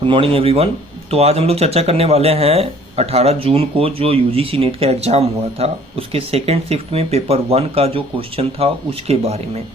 Good morning everyone. तो आज हम लोग चर्चा करने वाले हैं 18 जून को जो यूजीसी नेट का एग्जाम हुआ था उसके सेकेंड शिफ्ट में पेपर 1 का जो क्वेश्चन था उसके बारे में।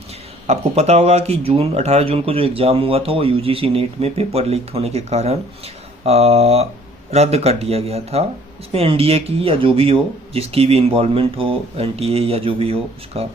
आपको पता होगा कि 18 जून को जो एग्जाम हुआ था वो यूजीसी नेट में पेपर लीक होने के कारण रद्द कर दिया गया था। इसमें एनडीए की या जो भी हो, जिसकी भी इन्वॉल्वमेंट हो, एनटीए या जो भी हो उसका,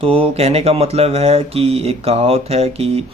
तो कहने का मतलब है कि एक कहावत है कि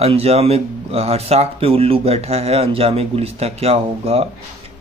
अंजाम हर साख पे उल्लू बैठा है, अंजाम गुलिस्ता क्या होगा,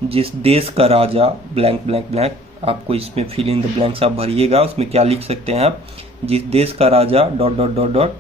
जिस देश का राजा ब्लैंक ब्लैंक ब्लैंक। आपको इसमें फिल इन द ब्लैंक्स आप भरिएगा, उसमें क्या लिख सकते हैं आप, जिस देश का राजा डॉट डॉट डॉट डॉट,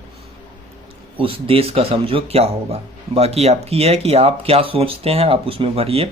उस देश का समझो क्या होगा। बाकी आपकी है कि आप क्या सोचते हैं, आप उसमें भरिए।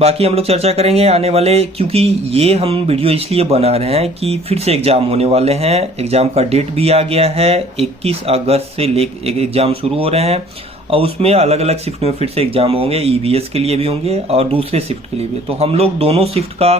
बाकी हम लोग चर्चा करेंगे आने वाले, क्योंकि ये हम वीडियो इसलिए बना रहे हैं कि फिर से एग्जाम होने वाले हैं। एग्जाम का डेट भी आ गया है, 21 अगस्त से एग्जाम शुरू हो रहे हैं और उसमें अलग अलग शिफ्ट में फिर से एग्जाम होंगे। ईवीएस के लिए भी होंगे और दूसरे शिफ्ट के लिए भी। तो हम लोग दोनों शिफ्ट का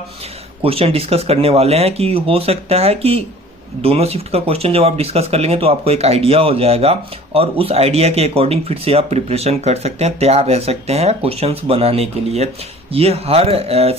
क्वेश्चन डिस्कस करने वाले हैं कि हो सकता है कि दोनों शिफ्ट का क्वेश्चन जब आप डिस्कस कर लेंगे तो आपको एक आइडिया हो जाएगा और उस आइडिया के अकॉर्डिंग फिर से आप प्रिपरेशन कर सकते हैं, तैयार रह सकते हैं क्वेश्चंस बनाने के लिए। ये हर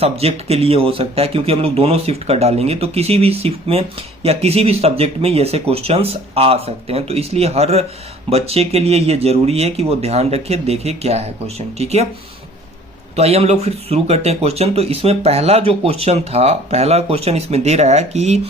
सब्जेक्ट के लिए हो सकता है, क्योंकि हम लोग दोनों शिफ्ट का डालेंगे तो किसी भी शिफ्ट में या किसी भी सब्जेक्ट में ऐसे क्वेश्चंस आ सकते हैं। तो इसलिए हर बच्चे के लिए ये जरूरी है कि वो ध्यान रखे, देखे क्या है क्वेश्चन। ठीक है, तो आइए हम लोग फिर शुरू करते हैं क्वेश्चन। तो इसमें पहला जो क्वेश्चन था, पहला क्वेश्चन इसमें दे रहा है कि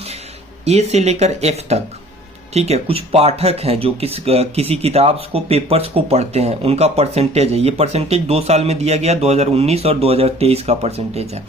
ए से लेकर एफ तक, ठीक है, कुछ पाठक हैं जो किसी किताब को, पेपर्स को पढ़ते हैं, उनका परसेंटेज है। ये परसेंटेज 2 साल में दिया गया, 2019 और 2023 का परसेंटेज है।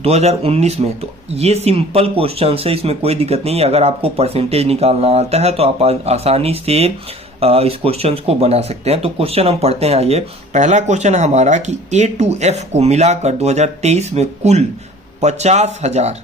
2019 में, तो ये सिंपल क्वेश्चन है, इसमें कोई दिक्कत नहीं है। अगर आपको परसेंटेज निकालना आता है तो आप आसानी से इस क्वेश्चन को बना सकते हैं। तो क्वेश्चन हम पढ़ते हैं। आइए, पहला क्वेश्चन है हमारा कि ए टू एफ को मिलाकर 2023 में कुल 50,000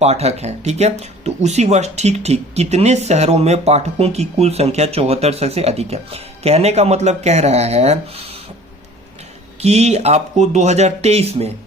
पाठक हैं। ठीक है, तो उसी वर्ष ठीक ठीक कितने शहरों में पाठकों की कुल संख्या 7400 से अधिक है। कहने का मतलब कह रहा है कि आपको 2023 में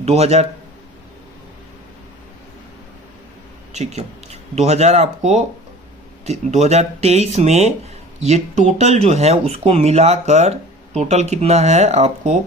2023 में ये टोटल जो है उसको मिलाकर टोटल कितना है, आपको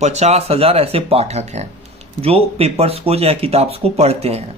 50,000 ऐसे पाठक हैं जो पेपर्स को या किताब्स को पढ़ते हैं।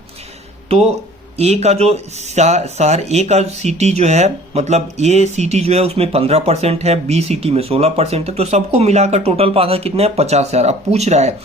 तो ए का जो शहर, ए का सिटी जो है, मतलब ए सिटी जो है उसमें 15% है, बी सिटी में 16% है, तो सबको मिलाकर टोटल पाठक कितने हैं, 50,000। अब पूछ रहा है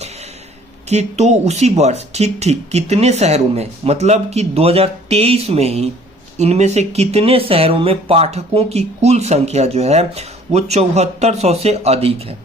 कि तो उसी वर्ष ठीक ठीक कितने शहरों में, मतलब कि 2023 में ही इनमें से कितने शहरों में पाठकों की कुल संख्या जो है वो 7400 से अधिक है।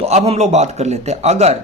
तो अब हम लोग बात कर लेते हैं, अगर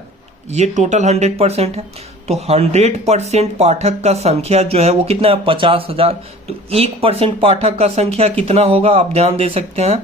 ये टोटल 100% है तो 100% पाठक का संख्या जो है वो कितना है, 50,000। तो 1% पाठक का संख्या कितना होगा, आप ध्यान दे सकते हैं,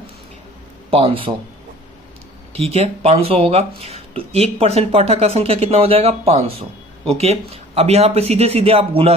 500। ठीक है, 500 होगा। तो 1% पाठक का संख्या कितना हो जाएगा, 500। ओके, अब यहाँ पे सीधे सीधे आप गुना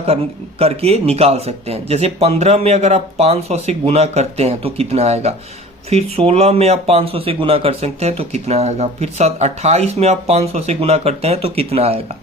करके निकाल सकते हैं। जैसे 15 में अगर आप 500 से गुना करते हैं तो कितना आएगा, फिर 16 में आप 500 से गुना कर सकते हैं तो कितना आएगा, फिर 28 में आप 500 से गुना करते हैं तो कितना आएगा।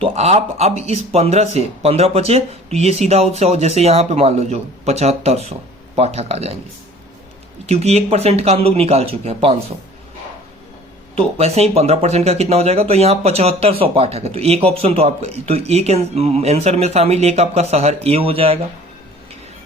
तो आप अब इस 15 से 15 बचे तो ये सीधा हो, जैसे यहाँ पे मान लो जो 7500 पाठक आ जाएंगे, क्योंकि 1% का हम लोग निकाल चुके हैं 500। तो वैसे ही 15% का कितना हो जाएगा, तो यहाँ 7500 पाठक है। तो एक ऑप्शन तो आपका, तो एक आंसर में शामिल एक आपका शहर ए हो जाएगा।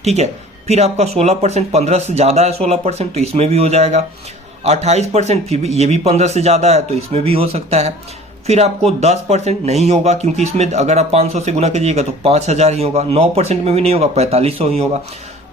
ठीक है, फिर आपका 16%, 15 से ज्यादा है 16%, तो इसमें भी हो जाएगा। 28% फिर भी, ये भी 15 से ज्यादा है तो इसमें भी हो सकता है। फिर आपको 10% नहीं होगा, क्योंकि इसमें अगर आप 500 से गुना कीजिएगा तो 5000 ही होगा। 9% में भी नहीं होगा, 4500 ही होगा।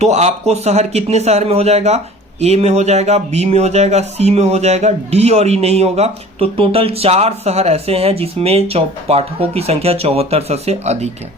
तो आपको शहर कितने शहर में हो जाएगा, ए में हो जाएगा, बी में हो जाएगा, सी में हो जाएगा, डी और ई नहीं होगा। तो टोटल 4 शहर ऐसे हैं जिसमें पाठकों की संख्या 7400 से अधिक है।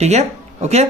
ठीक है, ओके।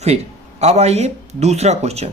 फिर अब आइए दूसरा क्वेश्चन।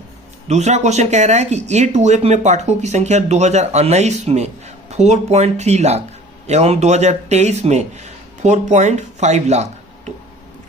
दूसरा क्वेश्चन कह रहा है कि ए टू एफ में पाठकों की संख्या 2019 में 4.3 लाख एवं 2023 में 4.5 लाख।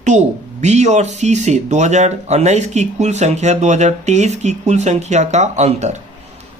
तो बी और सी से 2019 की कुल संख्या 2023 की कुल संख्या का अंतर।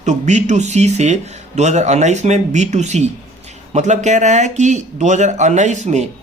तो बी टू सी से 2019 में बी टू सी, मतलब कह रहा है कि 2019 में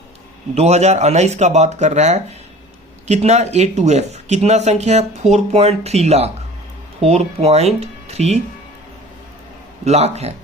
2019 का बात कर रहा है कितना A2F कितना संख्या है 4.3 लाख, 4.3 लाख है।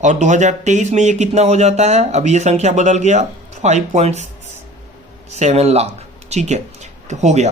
और 2023 में ये कितना हो जाता है, अब ये संख्या बदल गया 5.7 लाख। ठीक है, तो हो गया।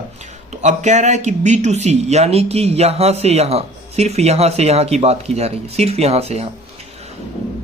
तो अब कह रहा है कि B2C यानी कि यहां से यहां, सिर्फ यहां से यहां की बात की जा रही है, सिर्फ यहां से यहां।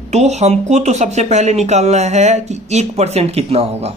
तो हमको तो सबसे पहले निकालना है कि 1% कितना होगा।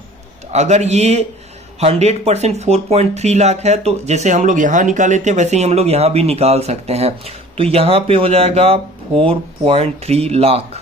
अगर ये 100% 4.3 लाख है तो जैसे हम लोग यहाँ निकाले थे वैसे ही हम लोग यहाँ भी निकाल सकते हैं। तो यहाँ पे हो जाएगा 4.3 लाख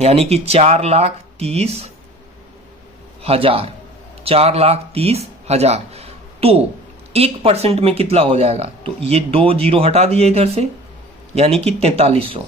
यानी कि 4,30,000, 4,30,000। तो 1% में कितना हो जाएगा, तो ये 2 जीरो हटा दीजिए इधर से, यानी कि 4300।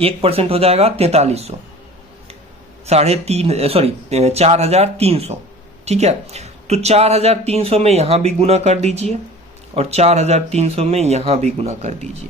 1% हो जाएगा 4300, 4,300। ठीक है, तो 4,300 में यहां भी गुना कर दीजिए और 4,300 में यहां भी गुना कर दीजिए।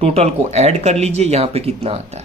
टोटल को ऐड कर लीजिए, यहां पे कितना आता है।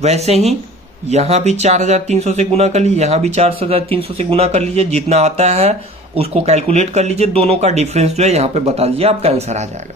वैसे ही यहां भी 4,300 से गुना कर लीजिए, यहां भी 4,300 से गुना कर लीजिए। जितना आता है उसको कैलकुलेट कर लीजिए, दोनों का डिफरेंस जो है यहां पे बता दीजिए, आपका आंसर आ जाएगा।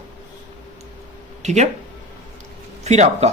ठीक है, फिर आपका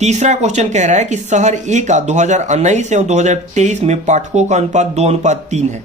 तीसरा क्वेश्चन कह रहा है कि शहर ए का 2019 एवं 2023 में पाठकों का अनुपात 2:3 है।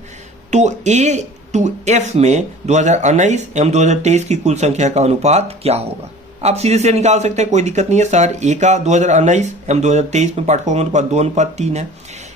तो A2F में 2019 एवं 2023 की कुल संख्या का अनुपात क्या होगा। आप सीधे से निकाल सकते हैं, कोई दिक्कत नहीं है। शहर ए का 2019 एवं 2023 में पाठकों का अनुपात 2:3 है।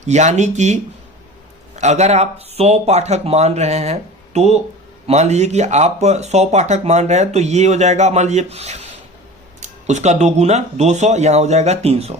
यानी कि अगर आप 100 पाठक मान रहे हैं तो मान लीजिए कि आप 100 पाठक मान रहे हैं तो ये हो जाएगा, मान लीजिए उसका 2 गुना 200, यहां हो जाएगा 300।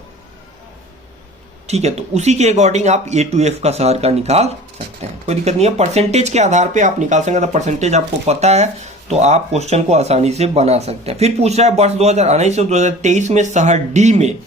ठीक है, तो उसी के अकॉर्डिंग आप A2F का शहर का निकाल सकते हैं, कोई दिक्कत नहीं है। परसेंटेज के आधार पे आप निकाल सकते हैं, तो परसेंटेज आपको पता है तो आप क्वेश्चन को आसानी से बना सकते हैं। फिर पूछ रहा है वर्ष 2019 और 2023 में शहर डी में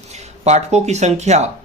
पाठकों की संख्या,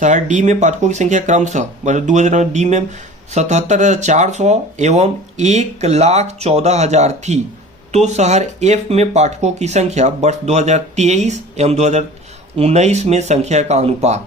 शहर डी में पाठकों की संख्या क्रमशः 2000 डी में 77,400 एवं 1,14,000 थी। तो शहर एफ में पाठकों की संख्या वर्ष 2023 एवं 2019 में संख्या का अनुपात।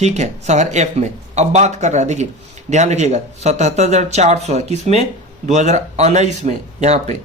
ठीक है, शहर एफ में अब बात कर रहा है, देखिए ध्यान रखिएगा 77,400 है किसमें, 2019 में, यहाँ पे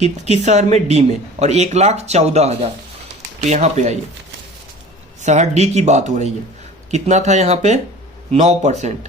किस शहर में, डी में, और 1,14,000। तो यहाँ पे आइए, शहर डी की बात हो रही है, कितना था यहाँ पे 9%,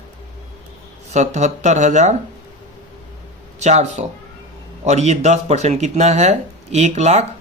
77,400, और ये 10% कितना है 1 लाख,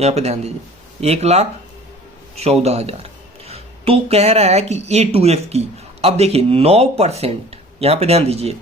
यहाँ पे ध्यान दीजिए 1,14,000। तो कह रहा है कि A2F की, अब देखिए 9%, यहाँ पे ध्यान दीजिए,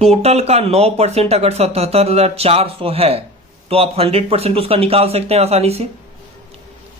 टोटल का 9% अगर 77,400 है तो आप 100% उसका निकाल सकते हैं आसानी से।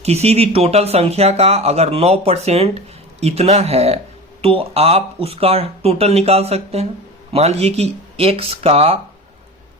किसी भी टोटल संख्या का अगर 9% इतना है तो आप उसका टोटल निकाल सकते हैं। मान लीजिए कि x का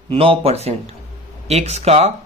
9%, x का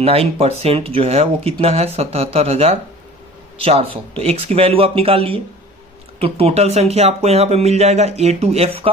9% जो है वो कितना है 77,400। तो x की वैल्यू आप निकाल लिए तो टोटल संख्या आपको यहां पे मिल जाएगा A2F का।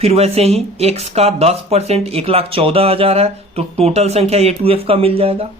फिर वैसे ही x का 10% 1,14,000 है तो टोटल संख्या A2F का मिल जाएगा,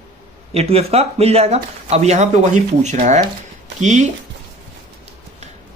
A2F का मिल जाएगा। अब यहां पे वही पूछ रहा है कि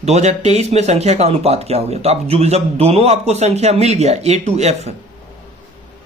2023 में संख्या का अनुपात क्या हो गया। तो आप जब दोनों आपको संख्या मिल गया A2F,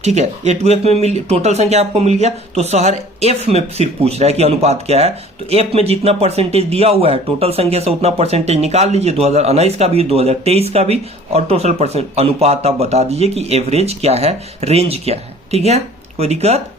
ठीक है, A2F में टोटल संख्या आपको मिल गया, तो शहर F में सिर्फ पूछ रहा है कि अनुपात क्या है। तो F में जितना परसेंटेज दिया हुआ है टोटल संख्या से उतना परसेंटेज निकाल लीजिए, 2019 का भी 2023 का भी, और टोटल परसेंट अनुपात आप बता दीजिए कि एवरेज क्या है, रेंज क्या है। ठीक है, कोई दिक्कत।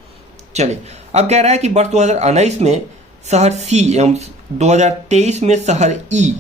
चलिए अब कह रहा है कि वर्ष 2019 में शहर सी एवं 2023 में शहर ई,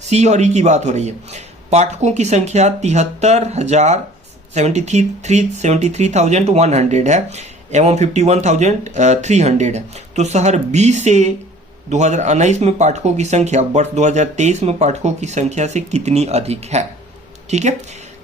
सी और ई की बात हो रही है, पाठकों की संख्या 73,100 है एवं 51,300 है। तो शहर बी से 2019 में पाठकों की संख्या वर्ष 2023 में पाठकों की संख्या से कितनी अधिक है। ठीक है,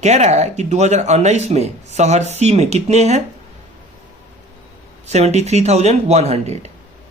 कह रहा है कि 2019 में शहर सी में कितने हैं 73,100,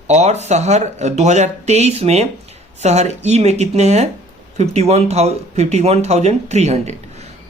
और शहर 2023 में शहर ई में कितने हैं 51,300।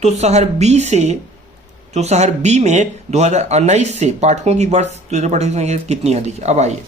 तो शहर बी से, तो शहर बी में 2019 से पाठकों की वर्ष पाठकों की संख्या कितनी अधिक है। अब आइए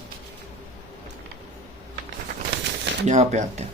यहां पे आते हैं,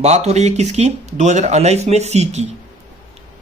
बात हो रही है किसकी, 2019 में सी की।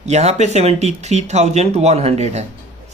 यहाँ पे 73,100 है,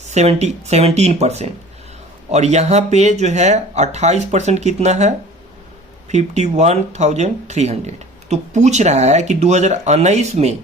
17%। और यहाँ पे जो है 28% कितना है, 51,300। तो पूछ रहा है कि 2019 में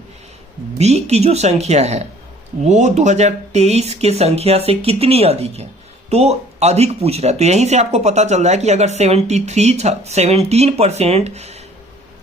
बी की जो संख्या है वो 2023 के संख्या से कितनी अधिक है, तो अधिक पूछ रहा है। तो यहीं से आपको पता चल रहा है कि अगर 17%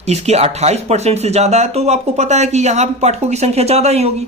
इसके 28% से ज्यादा है तो आपको पता है कि यहां भी पाठकों की संख्या ज्यादा ही होगी।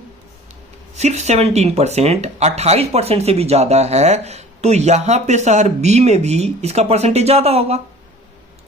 सिर्फ 17% 28% से भी ज्यादा है तो यहां पे शहर बी में भी इसका परसेंटेज ज्यादा होगा,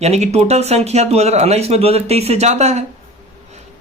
यानी कि टोटल संख्या 2019 में 2023 से ज्यादा है।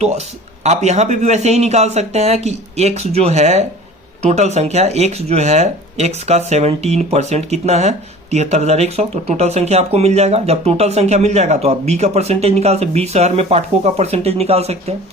तो आप यहां पे भी वैसे ही निकाल सकते हैं कि x जो है टोटल संख्या, x जो है x का 17% कितना है, 73,100। तो टोटल संख्या आपको मिल जाएगा। जब टोटल संख्या मिल जाएगा तो आप b का परसेंटेज निकाल सकते, b शहर में पाठकों का परसेंटेज निकाल सकते हैं।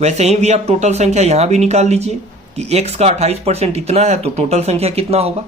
वैसे ही भी आप टोटल संख्या यहां भी निकाल लीजिए कि x का 28% इतना है तो टोटल संख्या कितना होगा,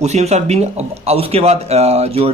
उसी अनुसार b। उसके बाद जो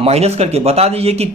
माइनस करके बता दीजिए कि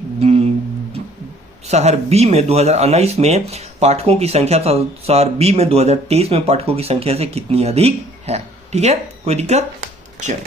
शहर बी में 2019 में पाठकों की संख्या शहर बी में 2023 में पाठकों की संख्या से कितनी अधिक है। ठीक है, कोई दिक्कत? चलिए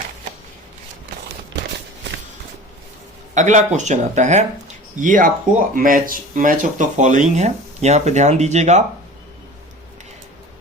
अगला क्वेश्चन आता है, ये आपको मैच ऑफ द फॉलोइंग है। यहां पे ध्यान दीजिएगा,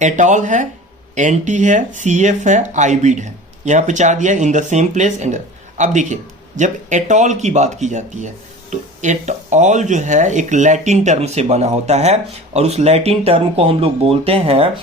एटॉल है, एंटी है, सीएफ है, आईबीड है। यहां पे 4 दिया, in the same place and. अब देखिए, जब एटॉल की बात की जाती है तो एटॉल जो है एक लैटिन टर्म से बना होता है और उस लैटिन टर्म को हम लोग बोलते हैं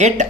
एट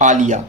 आलिया,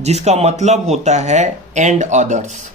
जिसका मतलब होता है एंड अदर्स।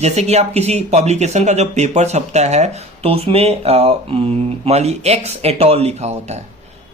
जैसे कि आप किसी पब्लिकेशन का जब पेपर छपता है तो उसमें मान लीजिए एक्स एटॉल लिखा होता है,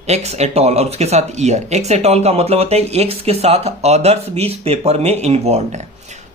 एक्स एटॉल और उसके साथ ईयर। एक्स एटॉल का मतलब होता है एक्स के साथ अदर्स भी इस पेपर में इन्वॉल्व है।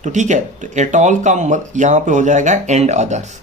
तो ठीक है, तो एटॉल का यहां पे हो जाएगा एंड अदर्स।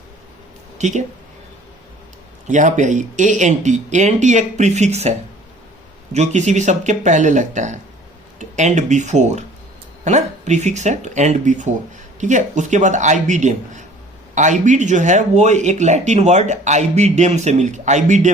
ठीक है, यहां पे आइए, एएनटी एक प्रीफिक्स है जो किसी भी शब्द के पहले लगता है, तो एंड बिफोर है ना, प्रीफिक्स है तो एंड बिफोर। ठीक है, उसके बाद आईबीड जो है वो एक लैटिन वर्ड आईबीडेम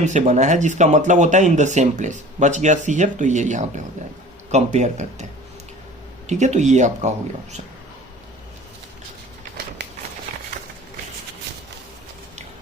से बना है, जिसका मतलब होता है इन द सेम प्लेस। बच गया सीएफ, तो ये यहां पे हो जाएगा, कंपेयर करते हैं। ठीक है, तो ये आपका हो गया ऑप्शन।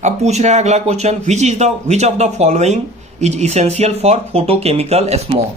अब पूछ रहा है अगला question, which of the following is essential for photochemical smog.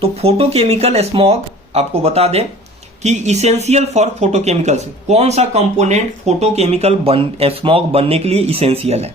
तो फोटोकेमिकल स्मॉग आपको बता दें कि इसेंशियल फॉर फोटोकेमिकल्स, कौन सा कंपोनेंट फोटोकेमिकल स्मॉग बनने के लिए इसेंशियल है।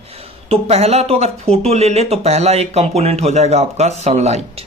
तो पहला, तो अगर फोटो ले ले तो पहला एक कंपोनेंट हो जाएगा आपका सनलाइट।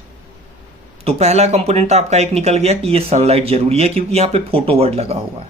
तो पहला कंपोनेंट आपका एक निकल गया कि ये सनलाइट जरूरी है, क्योंकि यहां पे फोटो वर्ड लगा हुआ है।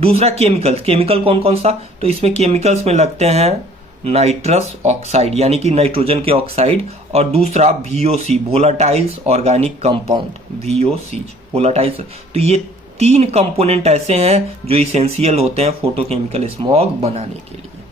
दूसरा केमिकल कौन कौन सा, तो इसमें केमिकल्स में लगते हैं नाइट्रस ऑक्साइड यानी कि नाइट्रोजन के ऑक्साइड, और दूसरा VOC वोलाटाइल्स ऑर्गेनिक कंपाउंड, VOC वोलाटाइल्स। तो ये 3 कंपोनेंट ऐसे हैं जो इसेंशियल होते हैं फोटोकेमिकल स्मॉग बनाने के लिए।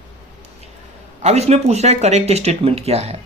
अब इसमें पूछ रहा है करेक्ट स्टेटमेंट क्या है।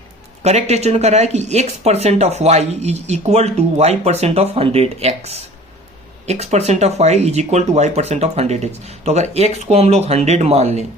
करेक्ट स्टेटमेंट कर रहा है कि x% of y is equal to y% of 100x। x% of y is equal to y% of 100x। तो अगर x को हम लोग 100 मान लें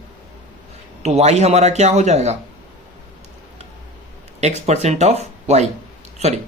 तो y हमारा क्या हो जाएगा, x% of y, sorry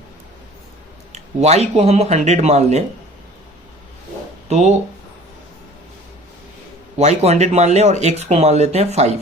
y को हम 100 मान लें तो y को 100 मान लें और x को मान लेते हैं 5।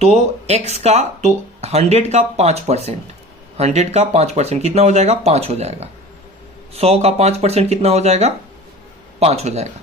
तो x का, तो 100 का 5% कितना हो जाएगा, 5 हो जाएगा। 100 का 5% कितना हो जाएगा, 5 हो जाएगा।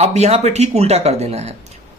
अब यहां पे ठीक उल्टा कर देना है,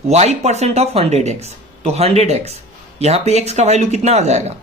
y% ऑफ 100x, तो 100x यहां पे x का वैल्यू कितना आ जाएगा,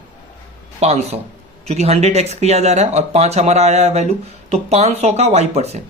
500, क्योंकि 100x किया जा रहा है और 5 हमारा आया है वैल्यू, तो 500 का y%।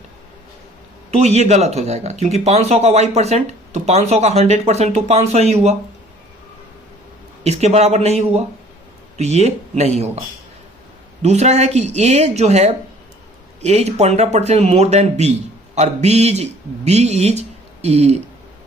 तो ये गलत हो जाएगा, क्योंकि 500 का y%, तो 500 का 100% तो 500 ही हुआ, इसके बराबर नहीं हुआ, तो ये नहीं होगा। दूसरा है कि a जो है एज 15% मोर देन b, और b इज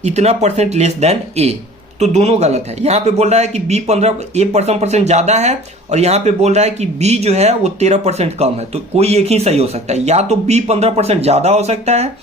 इतना परसेंट लेस देन a, तो दोनों गलत है। यहां पे बोल रहा है कि b 15% ज्यादा है और यहां पे बोल रहा है कि b जो है वो 13% कम है। तो कोई एक ही सही हो सकता है, या तो b 15% ज्यादा हो सकता है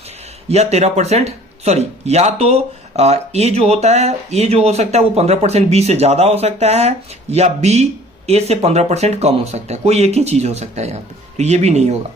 या 13%, सॉरी, या तो ए जो होता है, ए जो हो सकता है वो 15% बी से ज्यादा हो सकता है, या बी ए से 15% कम हो सकता है, कोई एक ही चीज हो सकता है यहाँ पे, तो ये भी नहीं होगा।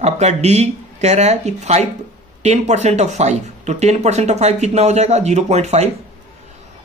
आपका डी कह रहा है कि 10% ऑफ 5, तो 10% ऑफ 5 कितना हो जाएगा 0.5,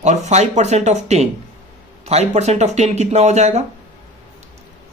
और 5% ऑफ 10, 5% ऑफ 10 कितना हो जाएगा,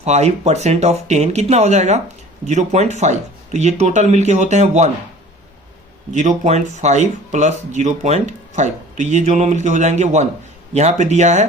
5% ऑफ 10 कितना हो जाएगा 0.5, तो ये टोटल मिलके होते हैं 1, 0.5 प्लस 0.5, तो ये दोनों मिलके हो जाएंगे 1। यहाँ पे दिया है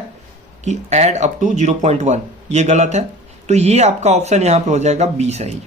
कि ऐड अप टू 0.1, ये गलत है, तो ये आपका ऑप्शन यहाँ पे हो जाएगा बी सही।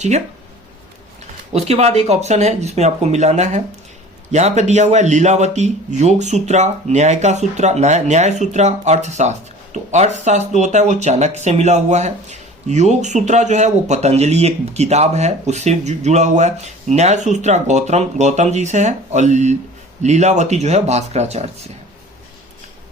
ठीक है, उसके बाद एक ऑप्शन है जिसमें आपको मिलाना है, यहाँ पे दिया हुआ है लीलावती, योग सूत्रा, न्यायिका सूत्रा, न्याय सूत्रा, अर्थशास्त्र। तो अर्थशास्त्र जो होता है वो चाणक्य से मिला हुआ है, योग सूत्रा जो है वो पतंजलि एक किताब है उससे जुड़ा हुआ है, न्याय सूत्रा गौतम जी से है, और लीलावती जो है भास्कराचार्य से है।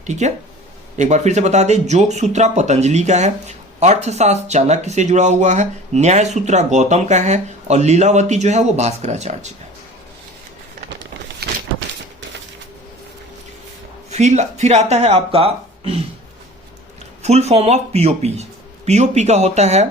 ठीक है, एक बार फिर से बता दें, योग सूत्रा पतंजलि का है, अर्थशास्त्र चाणक्य से जुड़ा हुआ है, न्याय सूत्रा गौतम का है, और लीलावती जो है वो भास्कराचार्य से है। फिर आता है आपका full form of POP. POP का होता है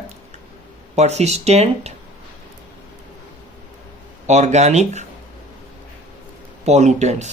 persistent organic pollutants.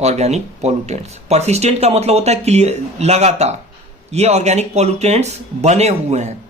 Organic pollutants, persistent का मतलब होता है क्लियर, लगातार ये ऑर्गेनिक पॉल्यूटेंट्स बने हुए हैं,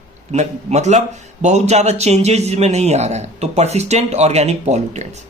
मतलब बहुत ज्यादा चेंजेस इसमें नहीं आ रहा है, तो परसिस्टेंट ऑर्गेनिक पॉल्यूटेंट्स।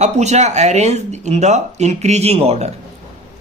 अब पूछ रहा है arrange in the increasing order.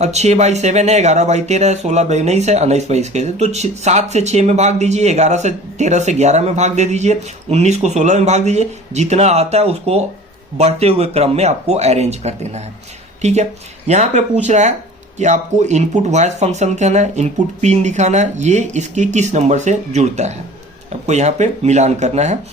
अब 6/7 है, 11/13 है, 16/19 है, 19/21 है, तो 7 से 6 में भाग दीजिए, 11 से 13 से 11 में भाग दे दीजिए, 19 को 16 में भाग दीजिए, जितना आता है उसको बढ़ते हुए क्रम में आपको अरेंज कर देना है। ठीक है, यहाँ पे पूछ रहा है कि आपको इनपुट वॉइस फंक्शन कहना है, इनपुट पिन दिखाना है, ये इसके किस नंबर से जुड़ता है, आपको यहाँ पे मिलान करना है।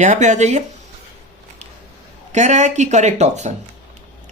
यहाँ पे आ जाइए, कह रहा है कि करेक्ट ऑप्शन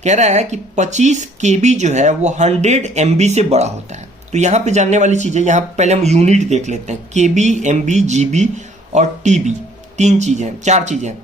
कह रहा है कि 25 KB जो है वो 100 MB से बड़ा होता है। तो यहाँ पे जानने वाली चीजें, यहाँ पहले हम यूनिट देख लेते हैं, KB, MB, GB और TB, 3 चीजें, 4 चीजें।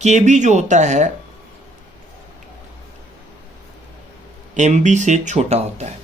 KB जो होता है MB से छोटा होता है,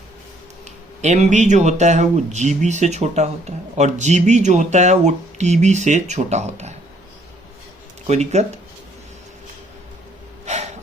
MB जो होता है वो GB से छोटा होता है, और GB जो होता है वो TB से छोटा होता है। कोई दिक्कत?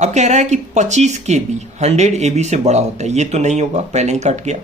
अब कह रहा है कि 25 KB 100 AB से बड़ा होता है, ये तो नहीं होगा, पहले ही कट गया।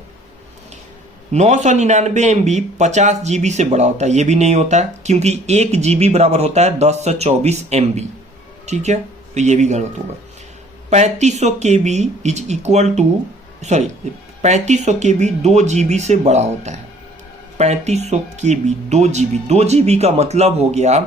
999 MB 50 GB से बड़ा होता है, ये भी नहीं होता है, क्योंकि 1 GB बराबर होता है 1024 MB। ठीक है, तो ये भी गलत होगा। 3500 KB is equal to 3500 KB 2 GB से बड़ा होता है। 3500 KB 2 GB, 2 GB का मतलब हो गया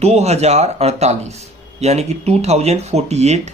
2048, यानी कि 2048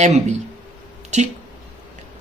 MB। ठीक,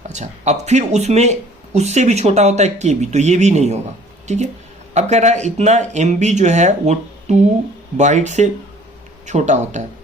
अच्छा, अब फिर उसमें उससे भी छोटा होता है KB, तो ये भी नहीं होगा। ठीक है, अब कह रहा है इतना MB जो है वो 2 बाइट से छोटा होता है,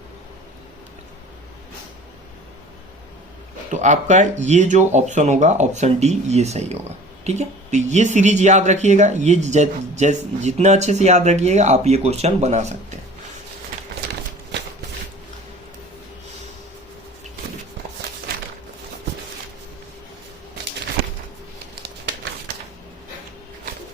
तो आपका ये जो ऑप्शन होगा, ऑप्शन डी, ये सही होगा। ठीक है, तो ये सीरीज याद रखिएगा, ये जितना अच्छे से याद रखिएगा आप ये क्वेश्चन बना सकते हैं।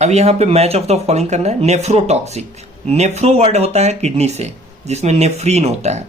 अब यहाँ पे मैच ऑफ द फॉलोइंग करना है। नेफ्रोटॉक्सिक, नेफ्रो वर्ड होता है किडनी से, जिसमें नेफ्रीन होता है,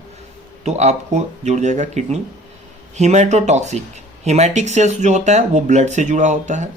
तो आपको जुड़ जाएगा किडनी। हिमेटोटॉक्सिक, हिमैटिक सेल्स जो होता है वो ब्लड से जुड़ा होता है।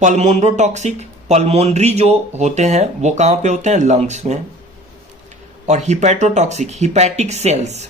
पल्मोनरोटॉक्सिक, पल्मोनरी जो होते हैं वो कहाँ पे होते हैं, लंग्स में। और हिपैटोटॉक्सिक, हिपैटिक सेल्स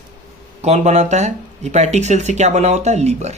कौन बनाता है, हिपैटिक सेल्स से क्या बना होता है, लीवर।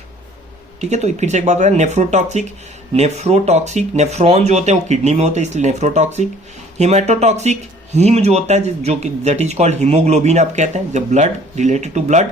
ठीक है, तो फिर से एक बात है, नेफ्रोटॉक्सिक, नेफ्रॉन जो होते हैं वो किडनी में होते हैं, इसलिए नेफ्रोटॉक्सिक। हिमेटोटॉक्सिक, हीम जो होता है, जो कि दैट इज कॉल्ड हीमोग्लोबिन आप कहते हैं, जब blood related to blood.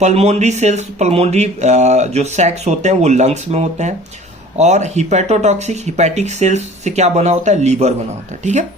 Pulmonary cells, pulmonary जो सैक्स होते हैं वो लंग्स में होते हैं। और हिपैटोटॉक्सिक, हिपैटिक सेल्स से क्या बना होता है, लीवर बना होता है। ठीक है,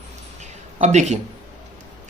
अब देखिए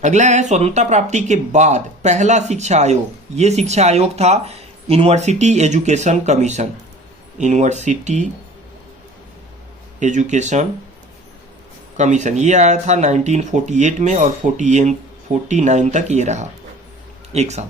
अगला है स्वतंत्रता प्राप्ति के बाद पहला शिक्षा आयोग। ये शिक्षा आयोग था university education commission, university education commission. ये आया था 1948 में और 49 तक ये रहा एक साल।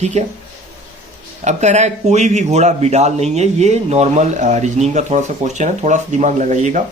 ठीक है, अब कह रहा है कोई भी घोड़ा बिडाल नहीं है। ये नॉर्मल रीजनिंग का थोड़ा सा क्वेश्चन है, थोड़ा सा दिमाग लगाइएगा।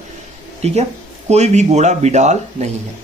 ठीक है, कोई भी घोड़ा बिडाल नहीं है,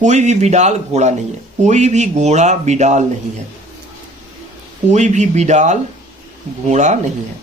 कोई भी बिडाल घोड़ा नहीं है, कोई भी घोड़ा बिडाल नहीं है, कोई भी बिडाल घोड़ा नहीं है,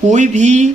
कोई भी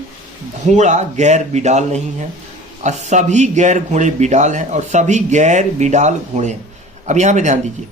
घोड़ा गैर बिडाल नहीं है, और सभी गैर घोड़े बिडाल हैं, और सभी गैर बिडाल घोड़े हैं। अब यहां पे ध्यान दीजिए,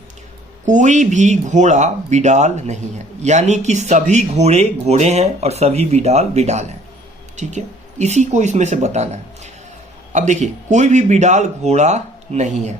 कोई भी घोड़ा बिडाल नहीं है, यानी कि सभी घोड़े घोड़े हैं और सभी बिडाल बिडाल हैं। ठीक है, इसी को इसमें से बताना है। अब देखिए, कोई भी बिडाल घोड़ा नहीं है,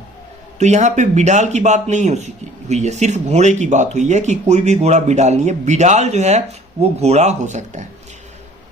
तो यहां पे बिडाल की बात नहीं हुई है, सिर्फ घोड़े की बात हुई है कि कोई भी घोड़ा बिडाल नहीं है। बिडाल जो है वो घोड़ा हो सकता है।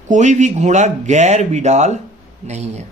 कोई भी घोड़ा गैर बिडाल नहीं है,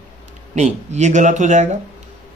नहीं, ये गलत हो जाएगा,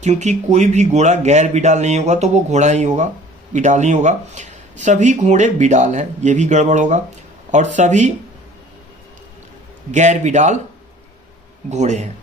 क्योंकि कोई भी घोड़ा गैर बिडाल नहीं होगा तो वो घोड़ा ही होगा, बिडाल ही होगा। सभी घोड़े बिडाल हैं, ये भी गड़बड़ होगा, और सभी गैर बिडाल घोड़े हैं।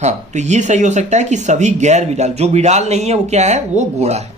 हाँ, तो ये सही हो सकता है कि सभी गैर बिडाल, जो बिडाल नहीं है वो क्या है, वो घोड़ा है।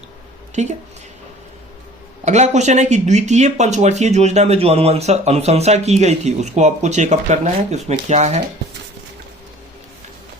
ठीक है, अगला क्वेश्चन है कि द्वितीय पंचवर्षीय योजना में जो अनुशंसा की गई थी उसको आपको चेकअप करना है कि उसमें क्या है।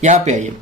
यहां पे आइए,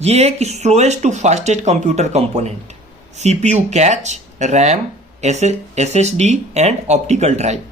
ये है कि slowest to fastest computer component, CPU cache, RAM, SSD and optical drive.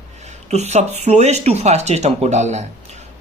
तो सब स्लोएस्ट टू फास्टेस्ट हमको डालना है।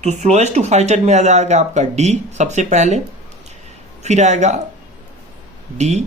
तो स्लोएस्ट टू फास्टेस्ट में आ जाएगा आपका डी सबसे पहले, फिर आएगा डी,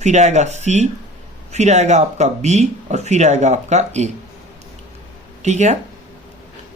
फिर आएगा सी, फिर आएगा आपका बी, और फिर आएगा आपका ए। ठीक है,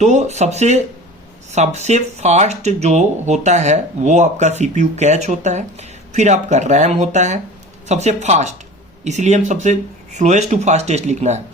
तो सबसे फास्ट जो होता है वो आपका सीपीयू कैच होता है, फिर आपका रैम होता है सबसे फास्ट, इसलिए हम सबसे स्लोएस्ट टू फास्टेस्ट लिखना है।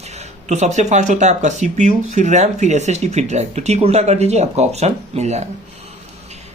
तो सबसे फास्ट होता है आपका सीपीयू, फिर रैम, फिर एसएसडी, फिर ड्राइव। तो ठीक उल्टा कर दीजिए, आपका ऑप्शन मिल जाएगा।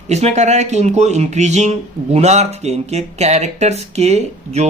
इसमें कह रहा है कि इनको इंक्रीजिंग गुणार्थ के, इनके कैरेक्टर्स के जो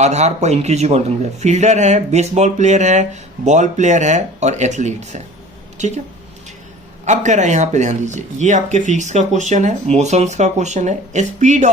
आधार पर इंक्रीजिंग ऑर्डर है। फील्डर है, बेसबॉल प्लेयर है, बॉल प्लेयर है और एथलीट्स है। ठीक है, अब कह रहा है यहां पे ध्यान दीजिए, ये आपके फिजिक्स का क्वेश्चन है, मोशंस का क्वेश्चन है। Speed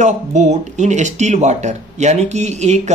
of boat in still water, यानी कि एक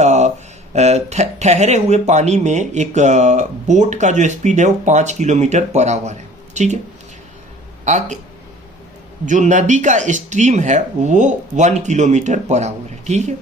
ठहरे हुए पानी में एक बोट का जो स्पीड है वो 5 किलोमीटर पर आवर है। ठीक है, जो नदी का स्ट्रीम है वो 1 किलोमीटर पर आवर है। ठीक है,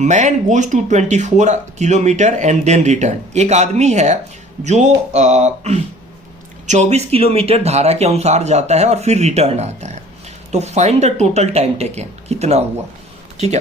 man goes to 24 kilometre and then return, एक आदमी है जो 24 किलोमीटर धारा के अनुसार जाता है और फिर रिटर्न आता है। तो find the total time taken, कितना हुआ। ठीक है,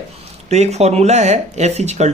तो एक फॉर्मूला है v equal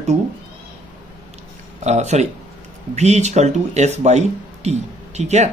to s by t. ठीक है,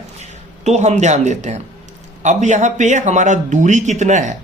तो हम ध्यान देते हैं, अब यहां पे हमारा दूरी कितना है।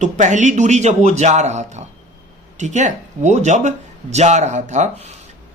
तो पहली दूरी जब वो जा रहा था, ठीक है, वो जब जा रहा था,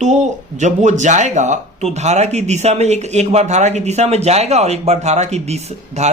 तो जब वो जाएगा तो धारा की दिशा में एक बार धारा की दिशा में जाएगा और एक बार धारा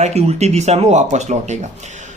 की उल्टी दिशा में वापस लौटेगा।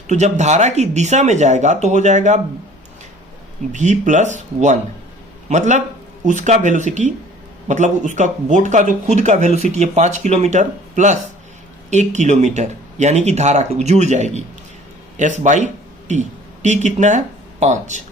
तो जब धारा की दिशा में जाएगा तो हो जाएगा v+1, मतलब उसका वेलोसिटी, मतलब उसका बोट का जो खुद का वेलोसिटी है 5 किलोमीटर प्लस 1 किलोमीटर, यानी कि धारा के जुड़ जाएगी s बाई टी। टी कितना है, 5।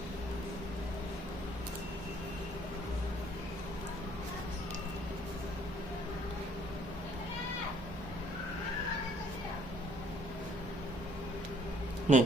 नहीं,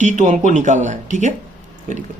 टी तो हमको निकालना है। ठीक है, वेरी गुड,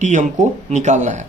टी हमको निकालना है।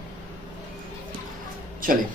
चलिए,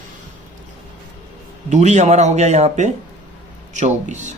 दूरी हमारा हो गया यहाँ पे 24।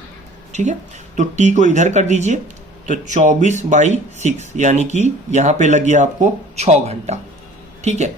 ठीक है, तो टी को इधर कर दीजिए, तो 24/6, यानी कि यहाँ पे लग गया आपको 6 घंटा। ठीक है,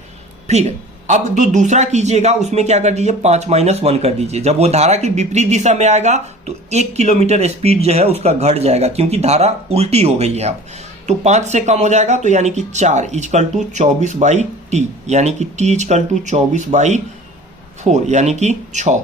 फिर अब जो दूसरा कीजिएगा उसमें क्या कर दीजिए, 5-1 कर दीजिए। जब वो धारा की विपरीत दिशा में आएगा तो 1 किलोमीटर स्पीड जो है उसका घट जाएगा, क्योंकि धारा उल्टी हो गई है अब। तो 5 से कम हो जाएगा, तो यानी कि 4 इक्वल टू 24/t, यानी कि t इक्वल टू 24/4, यानी कि 6।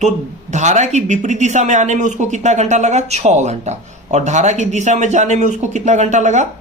तो धारा की विपरीत दिशा में आने में उसको कितना घंटा लगा, 6 घंटा, और धारा की दिशा में जाने में उसको कितना घंटा लगा,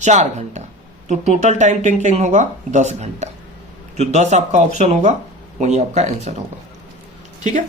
4 घंटा। तो टोटल टाइम टेकिंग होगा 10 घंटा। जो 10 आपका ऑप्शन होगा वही आपका आंसर होगा। ठीक है,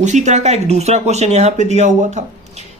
उसी तरह का एक दूसरा क्वेश्चन यहाँ पे दिया हुआ था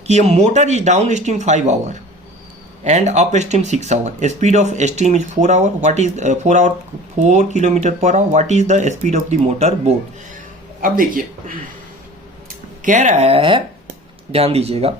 कि ये motor is downstream 5 hour and upstream 6 hour, speed of stream is 4 hour, what is 4 kilometre per hour, what is the speed of the motor boat. अब देखिए कह रहा है, ध्यान दीजिएगा,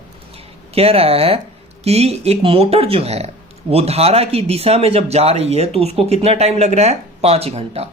कह रहा है कि एक मोटर जो है वो धारा की दिशा में जब जा रही है तो उसको कितना टाइम लग रहा है, 5 घंटा,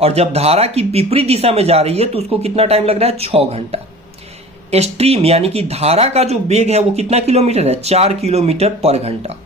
और जब धारा की विपरीत दिशा में जा रही है तो उसको कितना टाइम लग रहा है, 6 घंटा। स्ट्रीम यानी कि धारा का जो वेग है वो कितना किलोमीटर है, 4 किलोमीटर पर घंटा।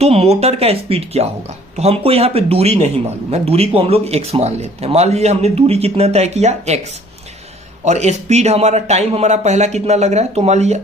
तो मोटर का स्पीड क्या होगा, तो हमको यहाँ पे दूरी नहीं मालूम है, दूरी को हम लोग x मान लेते हैं। मान लीजिए हमने दूरी कितना तय किया, x, और स्पीड हमारा, टाइम हमारा पहला कितना लग रहा है, तो मान लीजिए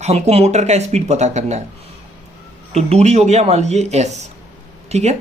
हमको मोटर का स्पीड पता करना है, तो दूरी हो गया मान लीजिए s, ठीक है,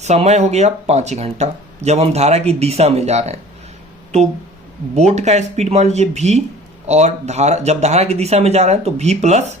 समय हो गया 5 घंटा जब हम धारा की दिशा में जा रहे हैं, तो बोट का स्पीड मान लीजिए v, और धारा, जब धारा की दिशा में जा रहे हैं तो v प्लस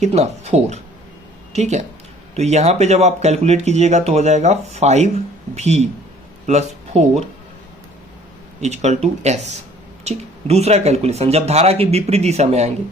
कितना, 4, ठीक है। तो यहाँ पे जब आप कैलकुलेट कीजिएगा तो हो जाएगा 5v plus 4 equal to s, ठीक। दूसरा कैलकुलेशन, जब धारा की विपरीत दिशा में आएंगे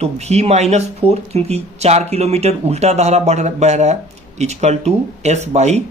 तो v माइनस 4, क्योंकि 4 किलोमीटर उल्टा धारा बह रहा है, इक्वल टू s बाई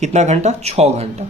कितना घंटा, 6 घंटा।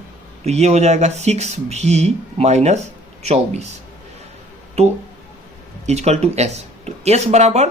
तो ये हो जाएगा 6v माइनस 24, तो इक्वल टू s। तो s बराबर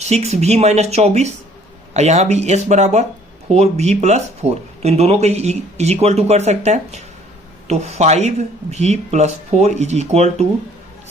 6v माइनस 24, और यहाँ भी s बराबर 4v प्लस 4, तो इन दोनों को इज इक्वल टू कर सकते हैं। तो 5v plus 4 is equal to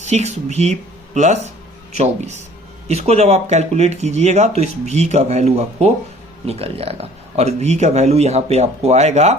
6v plus 24। इसको जब आप कैलकुलेट कीजिएगा तो इस v का वैल्यू आपको निकल जाएगा, और v का वैल्यू यहाँ पे आपको आएगा,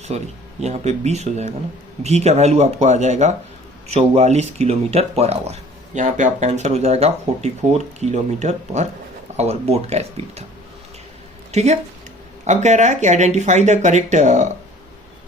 सॉरी यहाँ पे 20 हो जाएगा ना, v का वैल्यू आपको आ जाएगा 44 किलोमीटर पर आवर। यहाँ पे आपका आंसर हो जाएगा 44 किलोमीटर पर आवर बोट का स्पीड था, ठीक है। अब कह रहा है कि आइडेंटिफाई द करेक्ट,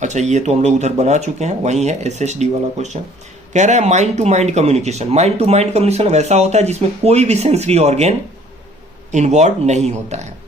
अच्छा ये तो हम लोग उधर बना चुके हैं, वही है SSD वाला क्वेश्चन। कह रहा है mind to mind communication. Mind to mind communication वैसा होता है जिसमें कोई भी सेंसरी ऑर्गन इन्वॉल्व नहीं होता है।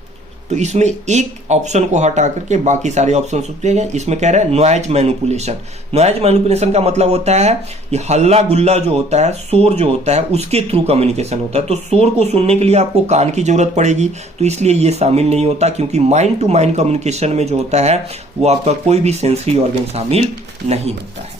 तो इसमें एक ऑप्शन को हटा करके बाकी सारे ऑप्शन होते हैं। इसमें कह रहा है नॉइज मैनिपुलेशन। नॉइज मैनिपुलेशन का मतलब होता है ये हल्ला गुल्ला जो होता है, शोर जो होता है, उसके थ्रू कम्युनिकेशन होता है। तो शोर को सुनने के लिए आपको कान की जरूरत पड़ेगी, तो इसलिए ये शामिल नहीं होता, क्योंकि माइंड टू माइंड कम्युनिकेशन में जो होता है वो आपका कोई भी सेंसरी ऑर्गन शामिल नहीं होता है।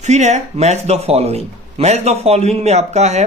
फिर है match the following. Match the following में आपका है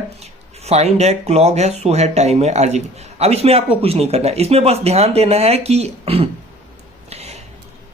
फाइंड है, क्लॉक है, शो है, टाइम है, आरजीबी। अब इसमें आपको कुछ नहीं करना है, इसमें बस ध्यान देना है कि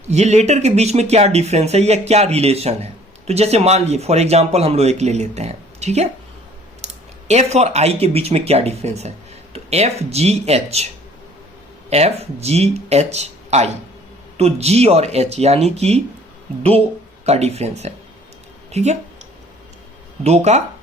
ये लेटर के बीच में क्या डिफरेंस है या क्या रिलेशन है। तो जैसे मान लीजिए फॉर एग्जांपल हम लोग एक ले लेते हैं, ठीक है, एफ और आई के बीच में क्या डिफरेंस है, तो एफ जी एच आई, तो जी और एच यानी कि 2 का डिफरेंस है, ठीक है, 2 का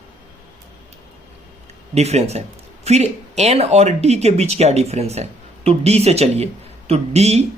डिफरेंस है। फिर एन और डी के बीच क्या डिफरेंस है, तो डी से चलिए, तो D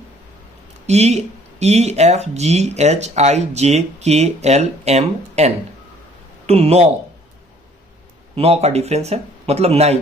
E F G H I J K L M N, तो 9 का डिफरेंस है, मतलब 9।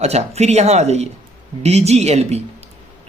अच्छा फिर यहां आ जाइए डी जी एल बी,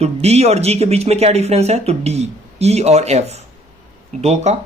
तो डी और जी के बीच में क्या डिफरेंस है, तो डी ई और एफ 2 का,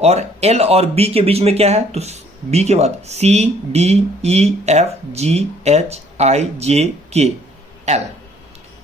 और एल और बी के बीच में क्या है, तो बी के बाद C D E F G H I J K L,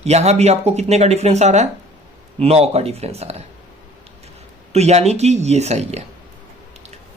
यहां भी आपको कितने का डिफरेंस आ रहा है, 9 का डिफरेंस आ रहा है। तो यानी कि ये सही है।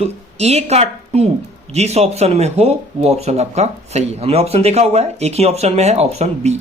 तो ए का 2 जिस ऑप्शन में हो वो ऑप्शन आपका सही है। हमने ऑप्शन देखा हुआ है, एक ही ऑप्शन में है, ऑप्शन बी,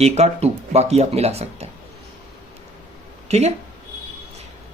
ए का 2, बाकी आप मिला सकते हैं, ठीक है।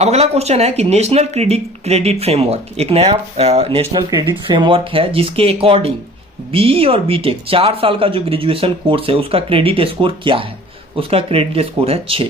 अब अगला क्वेश्चन है कि नेशनल क्रेडिट फ्रेमवर्क, एक नया नेशनल क्रेडिट फ्रेमवर्क है जिसके अकॉर्डिंग बीई और बीटेक 4 साल का जो ग्रेजुएशन कोर्स है उसका क्रेडिट स्कोर क्या है, उसका क्रेडिट स्कोर है 6।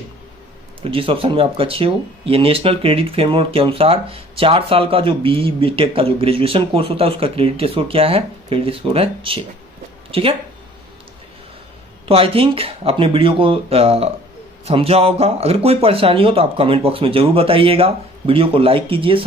तो जिस ऑप्शन में आपका 6 हो, ये नेशनल क्रेडिट फ्रेमवर्क के अनुसार 4 साल का जो बीई बीटेक का जो ग्रेजुएशन कोर्स होता है उसका क्रेडिट स्कोर क्या है, क्रेडिट स्कोर है 6, ठीक है। तो आई थिंक आपने वीडियो को समझा होगा। अगर कोई परेशानी हो तो आप कमेंट बॉक्स में जरूर बताइएगा। वीडियो को लाइक कीजिए,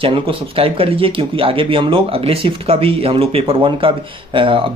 चैनल को सब्सक्राइब कर लीजिए, क्योंकि आगे भी हम लोग अगले शिफ्ट का भी हम लोग पेपर 1 का भी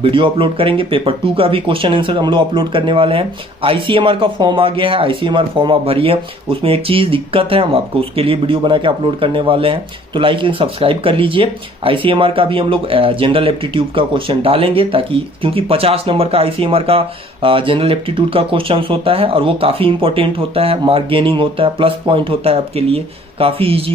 वीडियो अपलोड करेंगे, पेपर 2 का भी क्वेश्चन आंसर हम लोग अपलोड करने वाले हैं। आईसीएमआर का फॉर्म आ गया है, आईसीएमआर फॉर्म आप भरिए, उसमें एक चीज दिक्कत है, हम आपको उसके लिए वीडियो बना के अपलोड करने वाले हैं, तो लाइक एंड सब्सक्राइब कर लीजिए। आईसीएमआर का भी हम लोग जनरल एप्टीट्यूड का क्वेश्चन डालेंगे, ताकि क्योंकि 50 नंबर का आईसीएमआर का जनरल एप्टीट्यूड का क्वेश्चन होता है और वो काफी इंपॉर्टेंट होता है, मार्क गेनिंग होता है, प्लस पॉइंट होता है आपके लिए, काफी इजी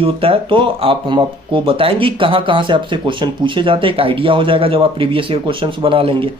होता है। तो हम आपको बताएंगे कहां कहां से आपसे क्वेश्चन पूछे जाते हैं, एक आइडिया हो जाएगा जब आप प्रीवियस ईयर क्वेश्चन बना लेंगे,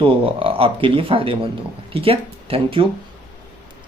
तो आपके लिए फायदेमंद होगा। ठीक है, थैंक यू।